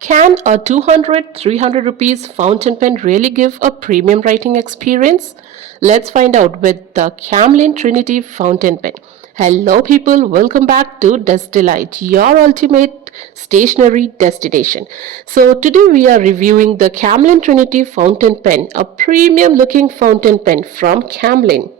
Can a 200-300 rupees fountain pen really give a premium writing experience? Let's find out with the Camlin Trinity Fountain Pen. Hello people, welcome back to Delite, your ultimate stationery destination. So today we are reviewing the Camlin Trinity Fountain Pen, a premium looking fountain pen from Camlin.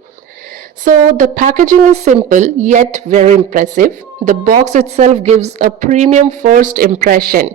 So the packaging is simple yet very impressive. The box itself gives a premium first impression,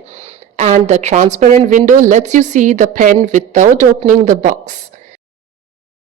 and the transparent window lets you see the pen without opening the box.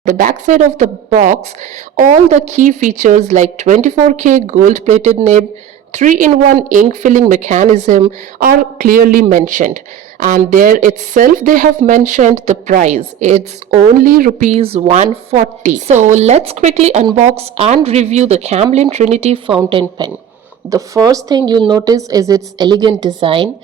The backside of the box, all the key features like 24K gold plated nib, 3-in-1 ink filling mechanism are clearly mentioned, and there itself they have mentioned the price. It's only rupees 140. So let's quickly unbox and review the Camlin Trinity Fountain Pen. The first thing you'll notice is its elegant design.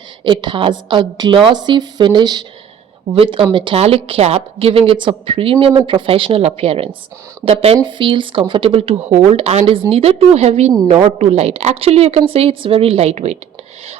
It has a glossy finish with a metallic cap, giving it a premium and professional appearance. The pen feels comfortable to hold and is neither too heavy nor too light. Actually, you can say it's very lightweight.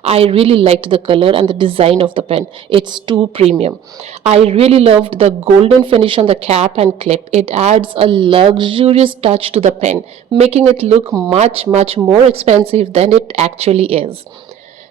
I really liked the color and the design of the pen. It's too premium. I really loved the golden finish on the cap and clip. It adds a luxurious touch to the pen, making it look much more expensive than it actually is.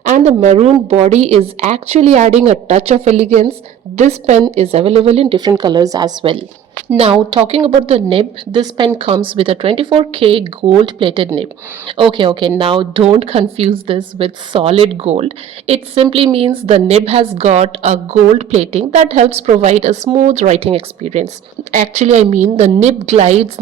And the maroon body is actually adding a touch of elegance. This pen is available in different colors as well. Now talking about the nib, this pen comes with a 24K gold plated nib. Okay, now don't confuse this with solid gold. It simply means the nib has got a gold plating that helps provide a smooth writing experience. Actually, I mean the nib glides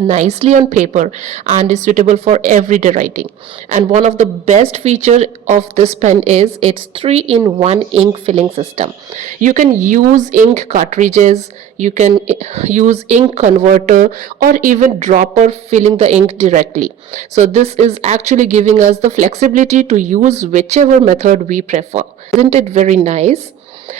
nicely on paper and is suitable for everyday writing. And one of the best features of this pen is its 3-in-1 ink filling system. You can use ink cartridges, you can use ink converter, or even dropper filling the ink directly. So this is actually giving us the flexibility to use whichever method we prefer. Isn't it very nice?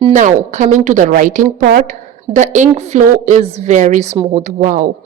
Now coming to the writing part, the ink flow is very smooth. Wow.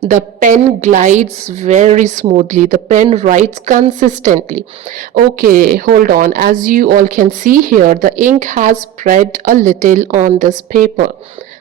The pen glides very smoothly. The pen writes consistently. Okay, hold on. As you all can see here, the ink has spread a little on this paper.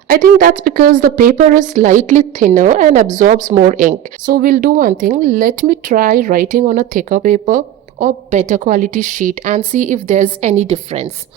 I think that's because the paper is slightly thinner and absorbs more ink. So we'll do one thing. Let me try writing on a thicker paper or better quality sheet and see if there's any difference.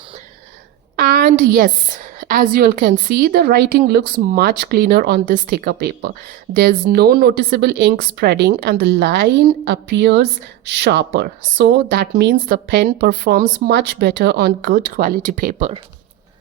And yes, as you all can see, the writing looks much cleaner on this thicker paper. There's no noticeable ink spreading and the line appears sharper. So that means the pen performs much better on good quality paper.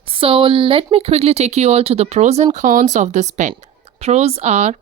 So let me quickly take you all to the pros and cons of this pen. Pros are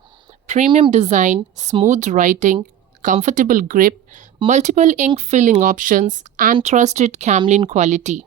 premium design, smooth writing, comfortable grip, multiple ink filling options, and trusted Camlin quality.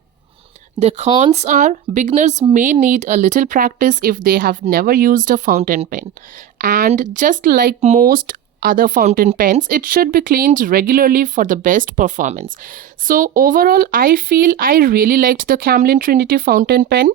The cons are beginners may need a little practice if they have never used a fountain pen. And just like most other fountain pens, it should be cleaned regularly for the best performance. So overall, I feel I really liked the Camlin Trinity Fountain Pen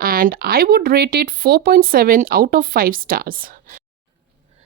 and I would rate it 4.7 out of 5 stars.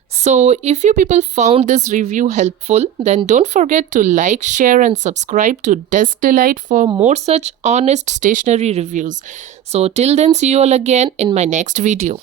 So if you people found this review helpful, then don't forget to like, share and subscribe to Delite for more such honest stationery reviews. So till then, see you all again in my next video.